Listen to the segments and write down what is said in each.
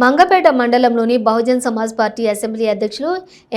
మంగపేట మండలంలోని Bahujan Samaj party assembly అధ్యక్షులు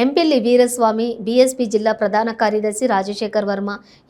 ఎంపిల్లి Veeraswamy, BSP జిల్లా ప్రధాన కార్యదర్శి రాజశేఖర్ వర్మ,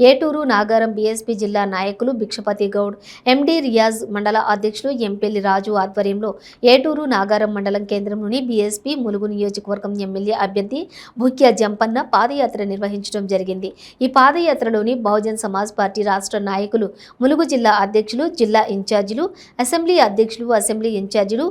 ఏటూరు నాగారం బీఎస్పీ జిల్లా నాయకులు భిక్షపతి గౌడ్, ఎండి రియాజ్, మండల అధ్యక్షులు ఎంపిల్లి రాజు ఆధ్వర్యంలో ఏటూరు నాగారం మండలం కేంద్రంలోని బీఎస్పీ ములుగు నియోజకవర్గం ఎమ్మెల్యే అభ్యర్థి భుక్య జంపన్న పాదయాత్ర నిర్వహించడం జరిగింది. ఈ పాదయాత్రలోని బహుజన్ సమాజ్ పార్టీ రాష్ట్ర నాయకులు, ములుగు జిల్లా అధ్యక్షులు, జిల్లా ఇన్ఛార్జీలు, అసెంబ్లీ అధ్యక్షులు, అసెంబ్లీ ఇన్ఛార్జీలు,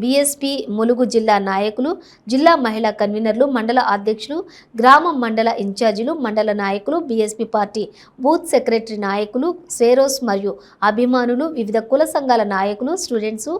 బీఎస్పీ ములుగు జిల్లా నాయకులు, జిల్లా మహిళా కన్వీనర్లు, మండల అధ్యక్షులు, గ్రామం మండల ఇన్ఛార్జీలు, మండల నాయకులు, బీఎస్పీ పార్టీ బూత్ సెక్రటరీ నాయకులు, సేరోస్ మరియు అభిమానులు, వివిధ కుల సంఘాల నాయకులు, స్టూడెంట్స్,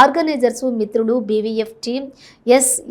ఆర్గనైజర్స్, మిత్రులు, బీవీఎఫ్ టీం,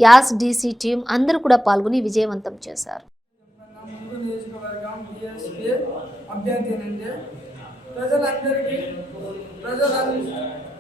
యాస్డీసీ టీం అందరూ కూడా పాల్గొని విజయవంతం చేశారు.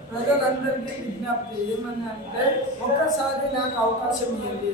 ప్రజలందరికీ విజ్ఞప్తి ఏమని అంటే, ఒక్కసారి నాకు అవకాశం ఇవ్వండి.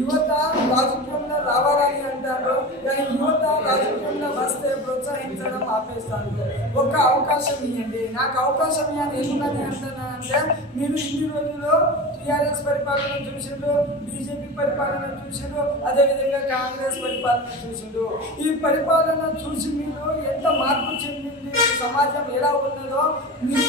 యువత రాజకీయంలో రావాలని అంటారు, కానీ యువత రాజకీయంలో వస్తే ప్రోత్సహించడం ఆపేస్తాను. ఒక్క అవకాశం ఇవ్వండి, నాకు అవకాశం ఇవ్వండి. ఎందుకని అంటున్నానంటే, మీరు ఇన్ని రోజులు టీఆర్ఎస్ పరిపాలన చూసిండ్రు, బీజేపీ పరిపాలన చూసిండ్రు, అదేవిధంగా కాంగ్రెస్ పరిపాలన చూసిండ్రు. ఈ పరిపాలన చూసి మీరు ఎంత మార్పు చెందింది, సమాజం ఎలా ఉన్నదో మీరు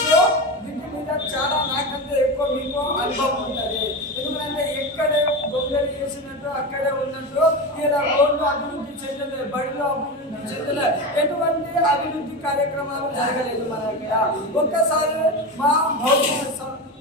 వీటి మీద చాలా నాకంటే ఎక్కువ మీకు అనుభవం ఉంటుంది. ఎందుకంటే ఎక్కడే గొంగలి వేసినట్టు అక్కడే ఉన్నట్టు ఇలా రోడ్లు అభివృద్ధి చెందలేదు, బడిలో అభివృద్ధి చెందలేదు, ఎటువంటి అభివృద్ధి కార్యక్రమాలు జరగలేదు మన దగ్గర. ఒక్కసారి మా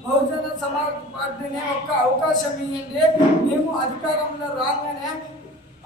బహుజన సమాజ్ పార్టీని ఒక్క అవకాశం ఇవ్వండి, మేము అధికారంలో రాగానే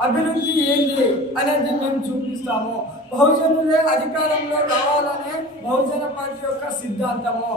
అభివృద్ధి ఏంటి అనేది మేము చూపిస్తాము. బహుజనులే అధికారంలో రావాలనే బహుజన పార్టీ యొక్క సిద్ధాంతము.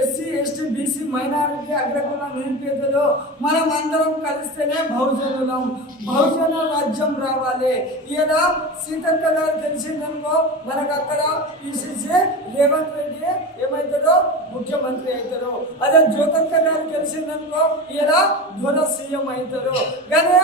ఎస్సీ, ఎస్టీ, బీసీ, మైనారిటీ, అగ్రకుల, నిరుపేదలు మనం అందరం కలిస్తేనే బహుజనులం. బహుజన రాజ్యం రావాలి. ఇలా సీతక్క గారు తెలిసిందనుకో, మనకు అక్కడ పిసిసి రేవంత్ రెడ్డి ఏమవుతారో ముఖ్యమంత్రి అవుతారు. అదే జ్యోతక్క గారు తెలిసిందనుకో, ఇలా ధోర సీఎం అవుతారు. కానీ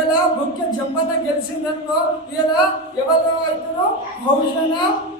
ఇలా ముఖ్య జంపన్న గెలిచిందనుకో, ఇలా ఎవరు అవుతారో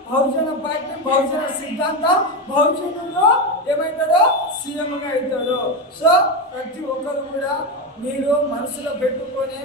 బహుజన పార్టీ, బహుజన సిద్ధాంతం, బహుజనులు ఏమవుతాడో సీఎంగా అవుతాడు. సో ప్రతి ఒక్కరు కూడా మీరు మనసులో పెట్టుకొని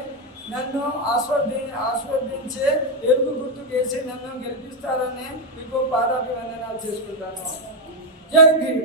నన్ను ఆస్వాదించి ఎరుగు గుర్తుకు వేసి నన్ను గెలిపిస్తారని మీకు పాదాభివందనాలు చేసుకుంటాను. జై భీమ్.